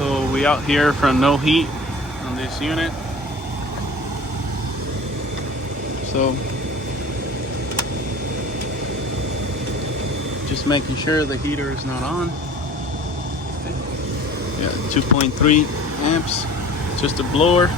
So we out here from no heat on this unit. So just making sure the heater is not on. Yeah, 2.3 amps, just a blower.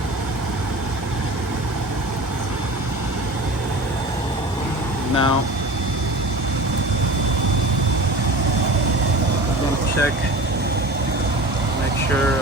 Now we're gonna check, make sure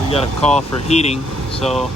we got a call for heating. So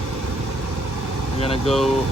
we're gonna go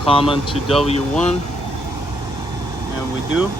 common to W1, and we do.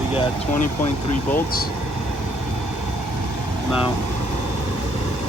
We got 20.3 volts. Now,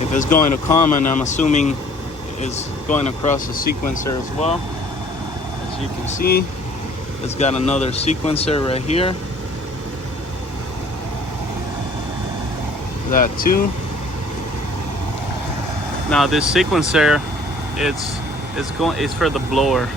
if it's going to common, I'm assuming it's going across the sequencer as well. As you can see, it's got another sequencer right here. That too. Now this sequencer, it's for the blower.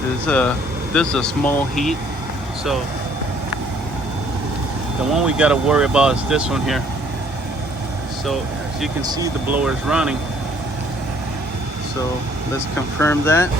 This is a small heat, so the one we got to worry about is this one here. So as you can see, the blower is running. So let's confirm that. So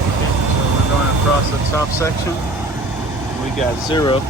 we're going across the top section. We got 0.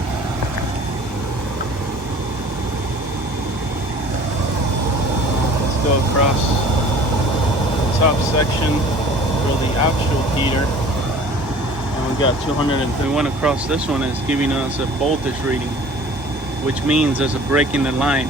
Let's go across the top section for the actual heater. And we got 200. And we went across this one, it's giving us a voltage reading, which means there's a break in the line.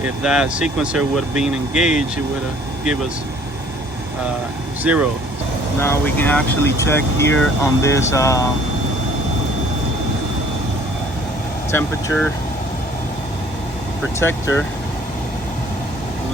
If that sequencer would have been engaged, it would have given us 0. Now we can actually check here on this temperature protector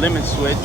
limit switch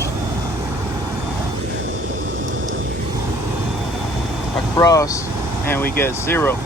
across, and we get 0.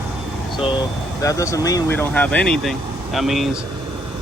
So that doesn't mean we don't have anything. That means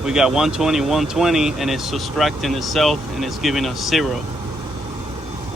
we got 120, 120, and it's subtracting itself, and it's giving us 0.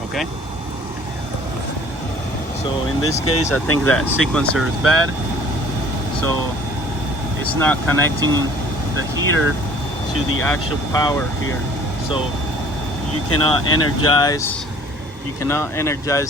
Okay? So in this case, I think that sequencer is bad. So it's not connecting the heater to the actual power here. So you cannot energize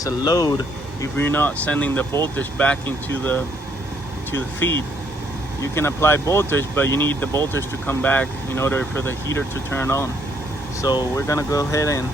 a load if you're not sending the voltage back into the feed. You can apply voltage, but you need the voltage to come back in order for the heater to turn on. So we're gonna go ahead and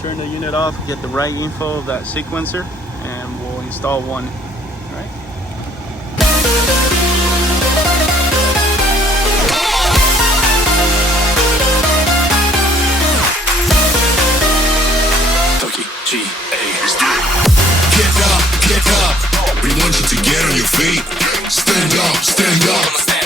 turn the unit off, get the right info of that sequencer, and we'll install one. All right. Get up. We want you to get on your feet. Stand up, stand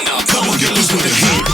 up. Come on, get loose with the heat.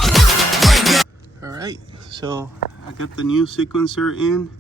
Right now. All right. So I got the new sequencer in.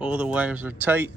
All the wires are tight.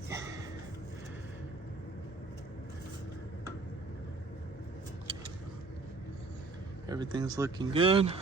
Everything's looking good.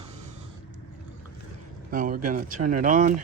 Now we're gonna turn it on.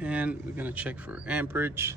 And we're gonna check for amperage.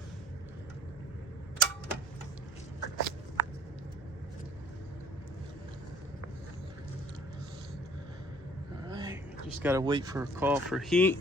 Alright, just gotta wait for a call for heat.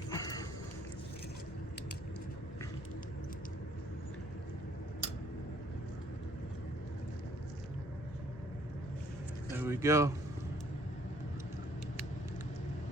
There we go.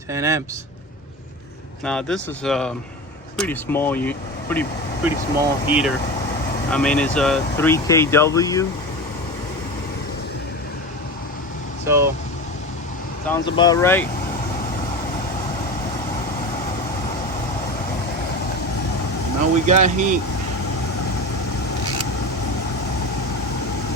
10 amps. Now this is pretty small heater. I mean, it's a 3 kW, so sounds about right. Now we got heat.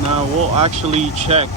Now we'll actually check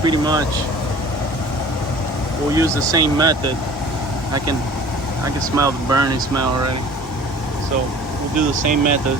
pretty much. We'll use the same method. I can smell the burning smell already. So we'll do the same method.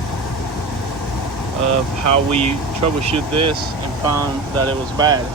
of how we troubleshoot this and found that it was bad.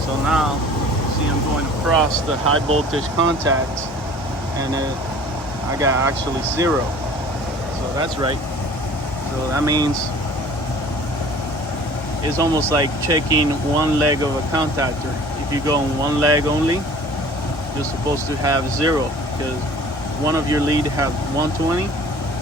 So now, see, I'm going across the high voltage contacts, and I got actually 0. So that's right. So that means it's almost like checking one leg of a contactor. If you go on one leg only, you're supposed to have 0, because one of your lead has 120,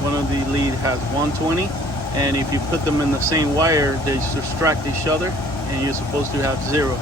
one of the lead has 120, and if you put them in the same wire, they subtract each other, and you're supposed to have 0.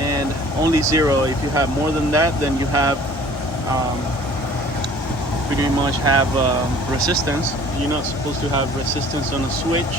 And only 0. If you have more than that, then you have pretty much have resistance. You're not supposed to have resistance on a switch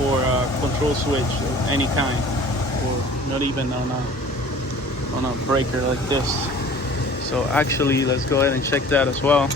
or a control switch of any kind, or not even on a breaker like this. So actually, let's go ahead and check that as well.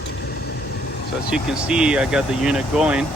So as you can see, I got the unit going.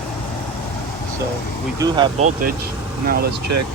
So we do have voltage. Now let's check.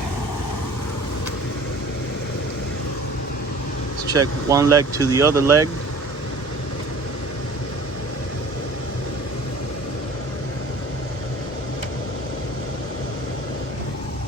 Let's check one leg to the other leg.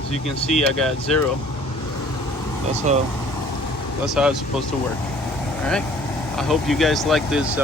As you can see, I got 0. That's how it's supposed to work. All right. I hope you guys like this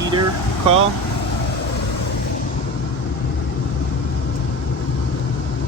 heater call.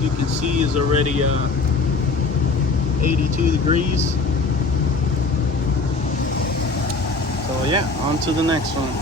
You can see it's already 82 degrees. So yeah, on to the next one.